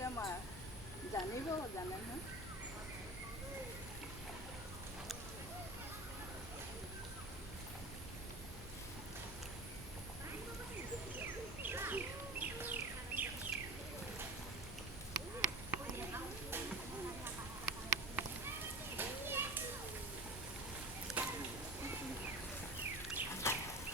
যাম আৰু জানিব জানে নহয়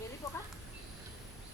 বেলি পকা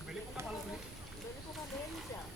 বেলি পকা লৈ আহিছে আৰু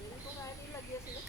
বেলি পকা এটি লাগি আছিলে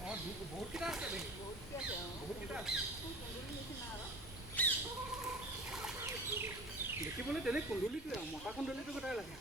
অঁ বহুতকেইটা আছে বহুতকৈ আছে বহুতকেইটা আছে কুন্দুলি নিচিনা আৰু দেখিবলৈ তেনেই কুন্দুলিটোৱে আৰু মতা কুন্দুলিটো গোটাই লাগে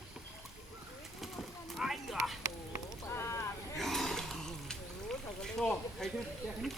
ছাগলী ঠাইখিনি